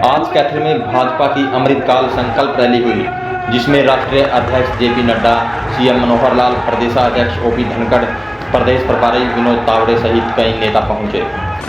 आज कैथल में भाजपा की अमृतकाल संकल्प रैली हुई, जिसमें राष्ट्रीय अध्यक्ष जेपी नड्डा, सीएम मनोहर लाल, प्रदेशाध्यक्ष ओपी धनखड़, प्रदेश प्रभारी विनोद तावड़े सहित कई नेता पहुंचे।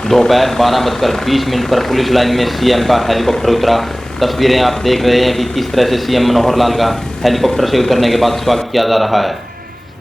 दोपहर 12:20 पर पुलिस लाइन में सीएम का हेलीकॉप्टर उतरा। तस्वीरें आप देख रहे हैं कि किस तरह से सीएम मनोहर लाल का हेलीकॉप्टर से उतरने के बाद स्वागत किया जा रहा है।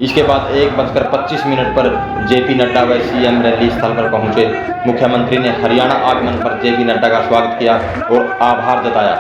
इसके बाद 1:25 पर जेपी नड्डा व सीएम रैली स्थल पर पहुंचे। मुख्यमंत्री ने हरियाणा आगमन पर जेपी नड्डा का स्वागत किया और आभार जताया।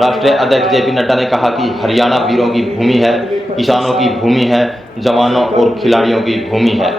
राष्ट्रीय अध्यक्ष जेपी नड्डा ने कहा कि हरियाणा वीरों की भूमि है, किसानों की भूमि है, जवानों और खिलाड़ियों की भूमि है।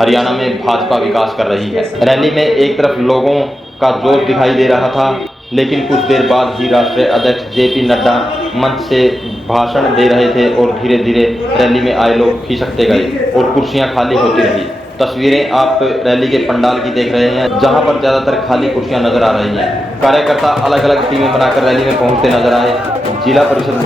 हरियाणा में भाजपा विकास कर रही है। रैली में एक तरफ लोगों का जोश दिखाई दे रहा था, लेकिन कुछ देर बाद ही राष्ट्रीय अध्यक्ष जेपी नड्डा मंच से भाषण दे रहे थे और धीरे धीरे रैली में आए लोग खिसकते गए और कुर्सियां खाली होती रही। तस्वीरें आप रैली के पंडाल की देख रहे हैं, जहां पर ज्यादातर खाली कुर्सियां नजर आ रही हैं। कार्यकर्ता अलग अलग टीमें बनाकर रैली में पहुंचते नजर आए। जिला परिषद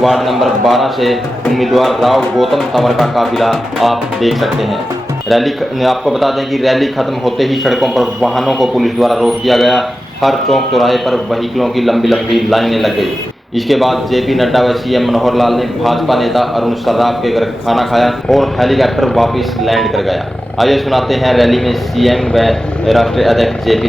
वार्ड नंबर 12 से उम्मीदवार राव गौतम तंवर का काफिला आप देख सकते हैं। रैली आपको बता दें कि रैली खत्म होते ही सड़कों पर वाहनों को पुलिस द्वारा रोक दिया गया। हर चौक चौराहे पर व्हीकलों की लंबी लंबी लाइनें लग गई। इसके बाद जेपी नड्डा व सीएम मनोहर लाल ने भाजपा नेता अरुण सर्राफ के घर खाना खाया और हेलीकॉप्टर वापस लैंड कर गया। आइए सुनाते हैं रैली में सीएम व राष्ट्रीय अध्यक्ष जेपी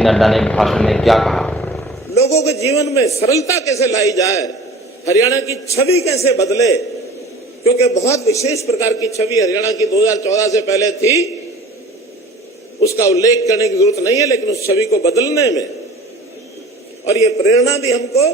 नड्डा ने भाषण में क्या कहा। लोगों के जीवन में सरलता कैसे लाई जाए, हरियाणा की छवि कैसे बदले, क्योंकि बहुत विशेष प्रकार की छवि हरियाणा की 2014 से पहले थी, उसका उल्लेख करने की जरूरत नहीं है, लेकिन उस छवि को बदलने में और ये प्रेरणा भी हमको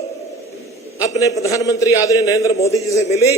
अपने प्रधानमंत्री आदरणीय नरेंद्र मोदी जी से मिली,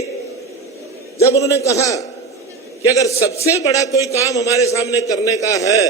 जब उन्होंने कहा कि अगर सबसे बड़ा कोई काम हमारे सामने करने का है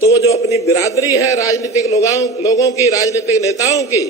तो वो जो अपनी बिरादरी है, राजनीतिक लोगों की, राजनीतिक नेताओं की,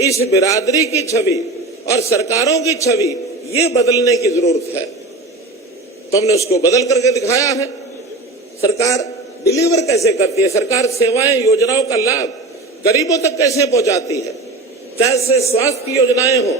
इस बिरादरी की छवि और सरकारों की छवि ये बदलने की जरूरत है। तो हमने उसको बदल करके दिखाया है। सरकार डिलीवर कैसे करती है, सरकार सेवाएं, योजनाओं का लाभ गरीबों तक कैसे पहुंचाती है, चाहे से स्वास्थ्य की योजनाएं हो।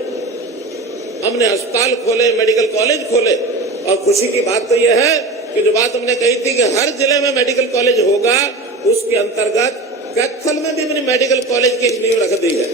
हमने अस्पताल खोले, मेडिकल कॉलेज खोले, और खुशी की बात तो यह है कि जो बात हमने कही थी कि हर जिले में मेडिकल कॉलेज होगा, उसके अंतर्गत कैथल में भी अपनी मेडिकल कॉलेज की नींव रख दी है।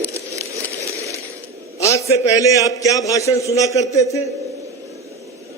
आज से पहले आप क्या भाषण सुना करते थे?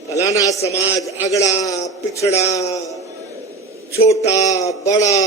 फलाना समाज अगड़ा, पिछड़ा, छोटा, बड़ा,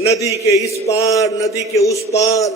नदी के इस पार, नदी के उस पार,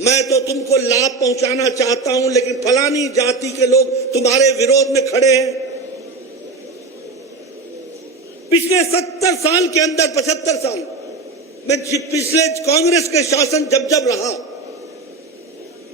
मैं तो तुमको लाभ पहुंचाना चाहता हूं, लेकिन फलानी जाति के लोग तुम्हारे विरोध में खड़े हैं। पिछले 70 साल के अंदर, 75 साल में पिछले कांग्रेस के शासन जब रहा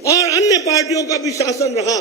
और अन्य पार्टियों का भी शासन रहा,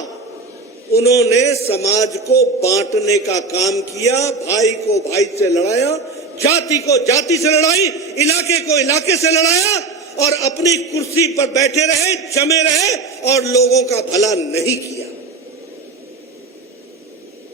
उन्होंने समाज को बांटने का काम किया, भाई को भाई से लड़ाया, जाति को जाति से लड़ाई, इलाके को इलाके से लड़ाया और अपनी कुर्सी पर बैठे रहे, जमे रहे और लोगों का भला नहीं किया।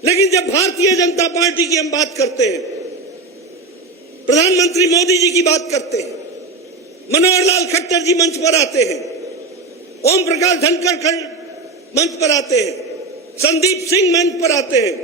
लेकिन जब भारतीय जनता पार्टी की हम बात करते हैं, प्रधानमंत्री मोदी जी की बात करते हैं, मनोहर लाल खट्टर जी मंच पर आते हैं, ओम प्रकाश धनखड़ मंच पर आते हैं, संदीप सिंह मंच पर आते हैं,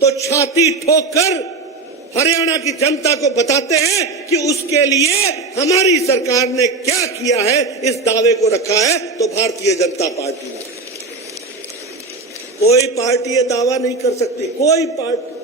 तो छाती ठोककर हरियाणा की जनता को बताते हैं कि उसके लिए हमारी सरकार ने क्या किया है, इस दावे को रखा है तो भारतीय जनता पार्टी ने। कोई पार्टी ये दावा नहीं कर सकती, कोई पार्टी।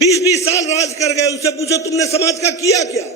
20-20 साल राज कर गए, उनसे पूछो तुमने समाज का किया क्या,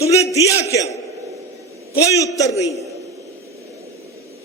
तुमने दिया क्या? कोई उत्तर नहीं है।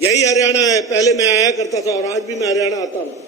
यही हरियाणा है। पहले मैं आया करता था और आज भी मैं हरियाणा आता हूं।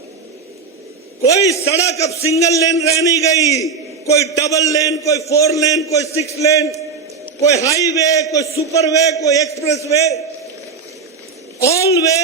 कोई सड़क अब सिंगल लेन रह नहीं गई, कोई डबल लेन, कोई 4 लेन, कोई 6 लेन, कोई हाईवे, कोई सुपरवे, कोई एक्सप्रेस वे, ऑल वे।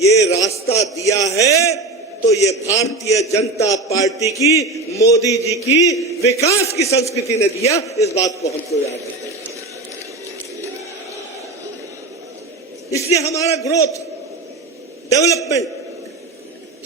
ये रास्ता दिया है तो ये भारतीय जनता पार्टी की, मोदी जी की विकास की संस्कृति ने दिया। इस बात को हमको याद है। इसलिए हमारा ग्रोथ, डेवलपमेंट,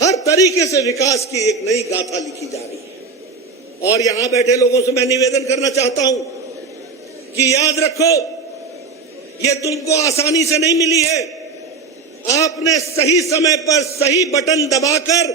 हर तरीके से विकास की एक नई गाथा लिखी जा रही है। और यहां बैठे लोगों से मैं निवेदन करना चाहता हूं कि याद रखो, ये तुमको आसानी से नहीं मिली है। आपने सही समय पर सही बटन दबाकर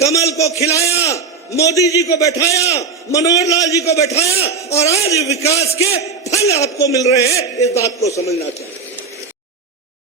कमल को खिलाया, मोदी जी को बैठाया, मनोहर लाल जी को बैठाया और आज विकास के फल आपको मिल रहे हैं, इस बात को समझना चाहिए।